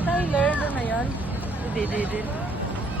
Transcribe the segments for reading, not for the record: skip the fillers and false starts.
Tyler, doon na yun? Hindi.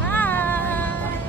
Hi!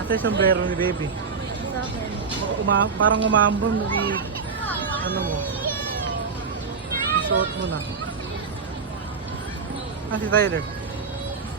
Ito yung sombrero ni baby. Sa akin. Parang umambon. Ano mo? Isuot mo na. Si Tyler.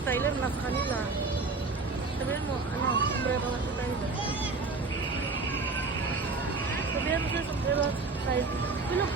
Tyler, nasa kanila. Sabihin mo, sombrero na si Tyler. Sabihin mo siya, sombrero na si Tyler. Tulog!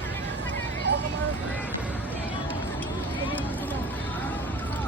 Baka mahal. Sabihin mo sila.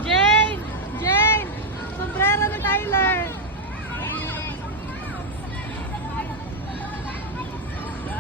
Jane! Jane! Sombrero ni Tyler!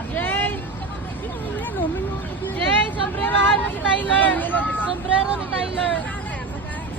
Jane! Jane, sombrerohan mo si Tyler! Sombrero ni Tyler!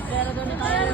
Sombrero doon ni Tyler!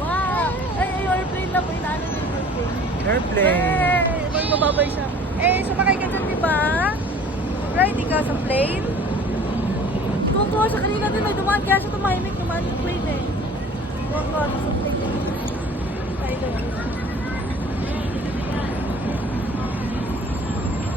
Wow! Ay, airplane lang po. Inaano na yung airplane. Airplane. Magbababay siya. Sumakay ka dyan, di ba? Right, ikaw sa plane? Tuwa siya kanina din. May dumaan kaya siya tumahimik. Dumaan yung plane eh. Tuwa sa plane. Tyler.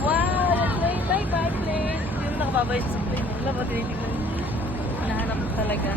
Wow, yung plane. Bye-bye, plane. Yung nakababay siya sa plane. Wala ba, tinitignan. Hinahanap ko talaga.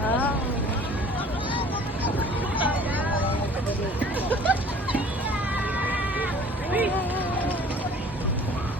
Wow.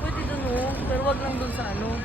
Pwede dun pero wag lang dun sa ano.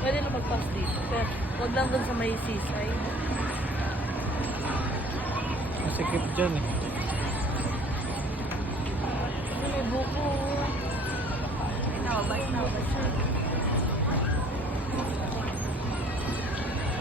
Pwede na mag-pass dito, pero wag lang dun sa may seaside. Masikip dyan eh. May buko. Inawabay siya.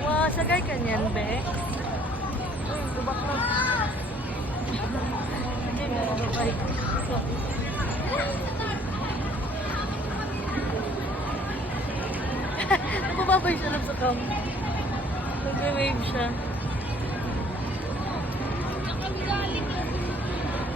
Wow, sagay ka niyan, be. Uy, gubak na. Hindi, meron na bike. So, nabababay siya lang sa cam. Nag-wave siya.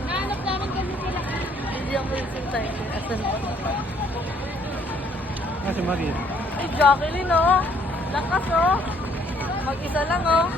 Nahanap naman kami sila. Hindi ako yung tayo. Asan ba? Si Maria. Ay, Jacqueline, oh. Lakas, oh. Mag-isa lang, oh.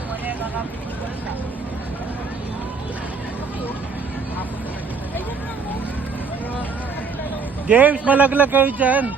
James, malaglag kayo dyan.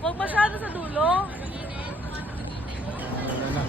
Huwag masyado sa dulo. Wala na.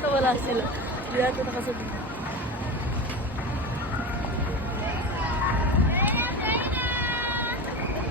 Nawala sila. Hindi natin nakasabi.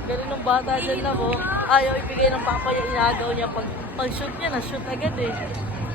Galing ng bata dyan na mo. Ayaw ibigay ng papa yung inagaw niya. Pag shoot niya, na-shoot agad eh.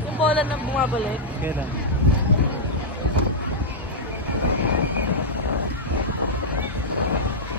Yung bola na bumabalik. Kailan?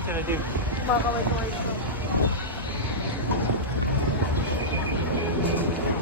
Sila Dave. Kumakaway-kaway siya.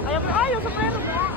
Ayaw sa pera ba?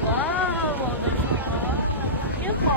Wow! Wow na siya. Yan po.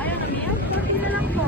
Ayaw na niya? Sabi na lang po.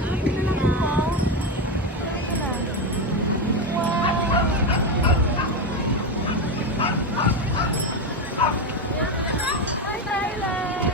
Sabi na lang po. Sabi ko na. Wow! Hi, Tyler!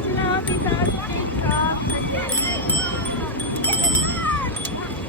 Sinabi sa atin sa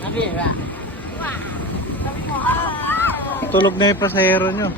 Sabi mo, hi! Tulog na yung pasahero nyo.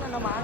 Na naman.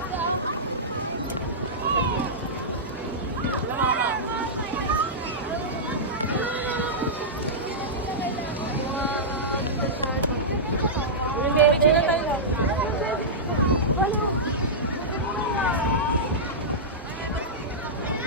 Hindi, na tayo.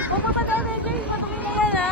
Pupunta daw na Jay, matuloy na yan ha.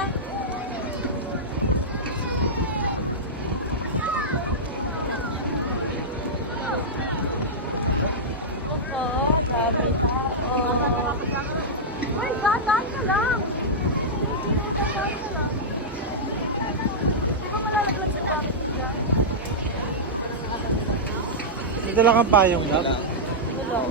Dito lang ang payong daw. Wala.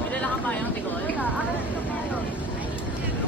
Pila lang ang payong, Tigol. Wala. Akin na yung payong.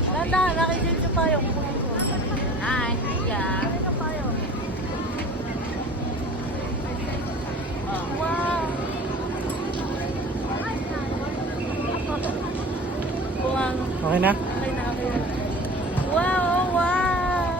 Landahan, nakikita yung payong. Hi, Kuya. Akin yung payong. Oh. Wow. Kung ano. Okay na? Okay na, okay na. Wow, wow.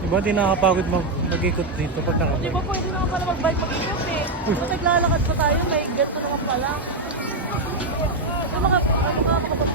Di ba di nakakapagod mag-ikot dito pag Di nakabike? ba pwede naman pala mag-bike mag-ikot eh? Kung naglalakad pa tayo, may ganito naman pala. Yung mga, ano ka, kapag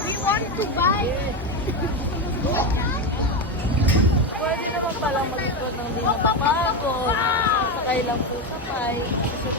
We want to buy. pwede naman palang mag-ikot ng di mapapagod. Sakay lang po sakay. Isa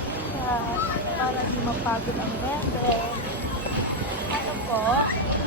para di mapagod ang mente. Ano po?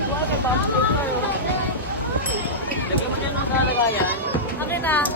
Pwede ba? Kayo. Lagyan mo dyan ng kalagayan. Akin na.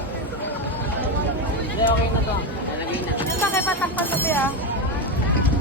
Hindi, okay na to. Lalagay na. Yung bakit patakpan na ba?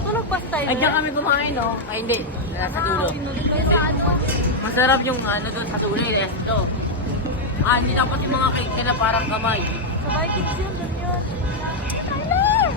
Tulog ba tayo? Ay, diyan kami kumain, no? Ay, hindi. Sa dulo. Masarap yung ano doon sa dulo, yung resto. Ah, hindi tapos yung mga cake na parang kamay. Sa Vikings yun, dun yun. Tyler!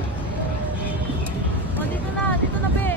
O, dito na, be.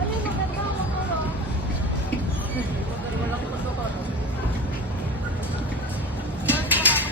Ayun, maganda, maganda.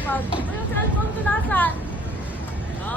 Ay, yung cellphone ko nasan? No?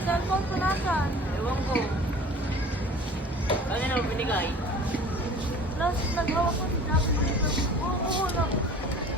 Cellphone ko nasan? Ewan ko. Ano na, binigay? Last, naghawak ko si Jacqueline dito. Oo,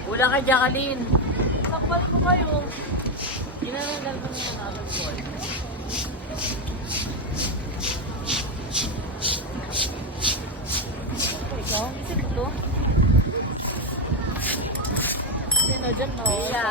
Wala kay Jacqueline. nakbalik ko kayo. Hindi na lang dalban niya na ako call. Ikaw, isip ko to. Sino dyan, no? Iya.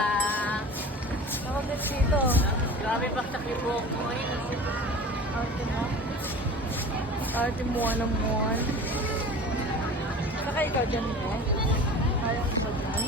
Nakagad dito. Grabe baksak yung buhok mo ngayon. Arte mo. Arte mo naman. Saka ikaw dyan, eh. Ayaw ko ba dyan?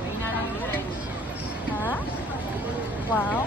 Ay na lang yung Ha? Wow.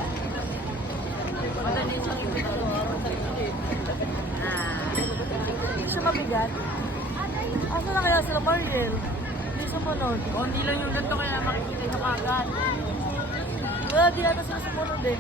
Madaling lang yung ito. Hindi siya mabigat. Asa na kaya sila, Mariel? Hindi sumunod. Hindi lang yung ganito kaya makikita nyo kagad. Wala, di ata sila sumunod eh.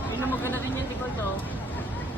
Hindi na maganda din yung tikol to.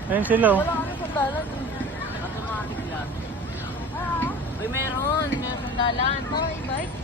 Ayun sila oh. Wala kami sandalan eh. Automatic lang. Ah, Uy, meron sandalan. mga e-bike?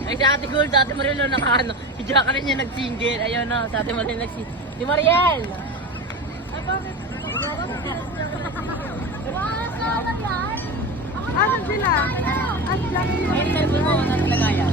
Ay, si Ate Gold, Ate Mariel na nakaano. Si Jacqueline niya nag-single. Ayun na, sa Ate Mariel nag-single. Si Mariel! Ay, bakit? Asan sila? Asan sila? Ay, yung cellphone mo, nasa lagayan.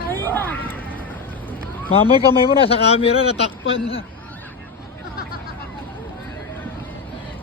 Ay, na. Mamay kamay mo na sa camera, natakpan na.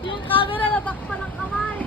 Yung camera natakpan ng kamay.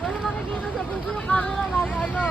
Wala makikita sa video yung camera nasa ano.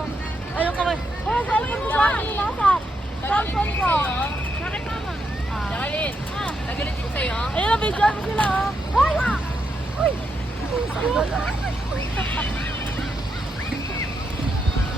Ay, yung kamay. Oh, cellphone ko saan? Nasaan? Cellphone ko. Bakit mama? Jacqueline, nagalit ko sa'yo. Ayun na, video mo sila oh. Hoy! Uy!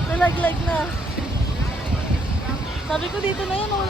Nalaglag na. Sabi ko dito na yun oh.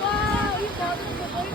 Wow! Yung dami ng babae.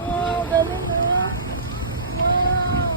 Wow, galing ah. Wow.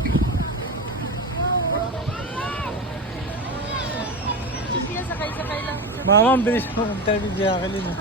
Sige, sakay-sakay lang. Mama, ang bilis mo kung tayo ni Jacqueline. Oh.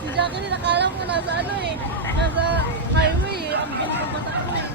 Si Jacqueline, nakala mo nasa ano eh. Nasa highway eh. Ang bilis ng batak ko eh.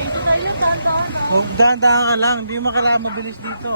Ito tayo lang, tahan-tahan ah. Huwag dahan-dahan ka lang, hindi mo kailangan mabilis dito.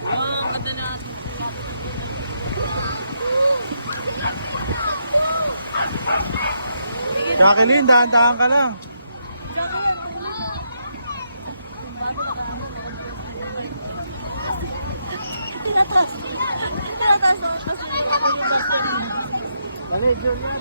Yung ganda na. Jacqueline, dahan-dahan ka lang. Tinataas. Tinataas na ako kasi yung best friend mo. Manager yan.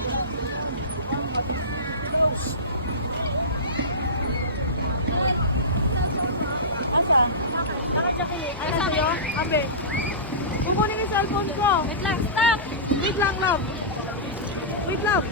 wait lang.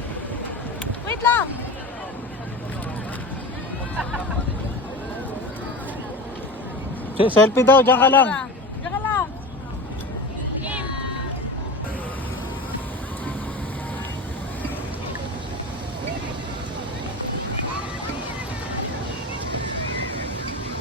Wait lang. Selfie daw, diyan ka lang. Diyan ka lang.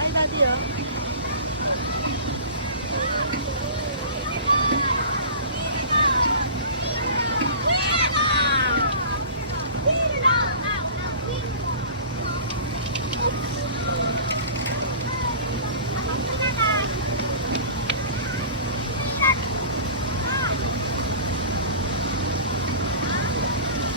Ay, daddy, oh.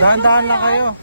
Dahan-dahan lang kayo.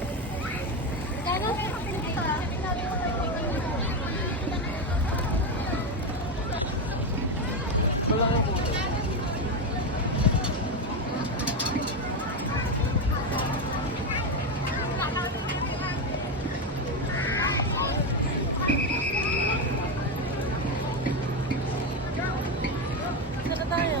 Saan na tayo?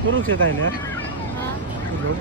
Tulog siya tayo niya. Ha? Tulog.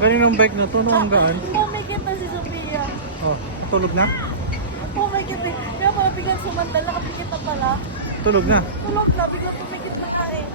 Galing ng bike na to, no? Ang gaan. Pumikit na si Sophia. Oh, tulog na? Pumikit eh. Kaya pala biglang sumandal, nakapikit na pala. Tulog na. Tulog na, biglang pumikit na nga eh.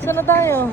Saan na tayo?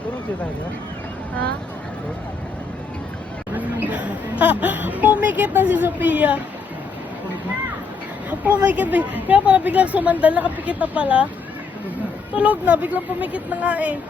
Tulog siya tayo niya. Ha? Pumikit na si Sophia. Tulog na. Pumikit eh. Kaya pala biglang sumandal, nakapikit na pala. Tulog na. Tulog na, biglang pumikit na nga eh.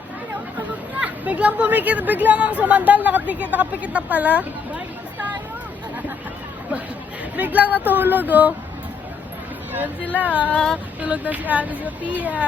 Biglang pumikit, biglang ang sumandal, nakapikit na pala. Biglang natulog oh. Yan sila ah. Tulog na si Ate Sophia.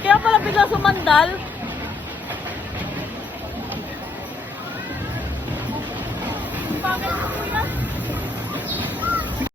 Kaya pala biglang sumandal,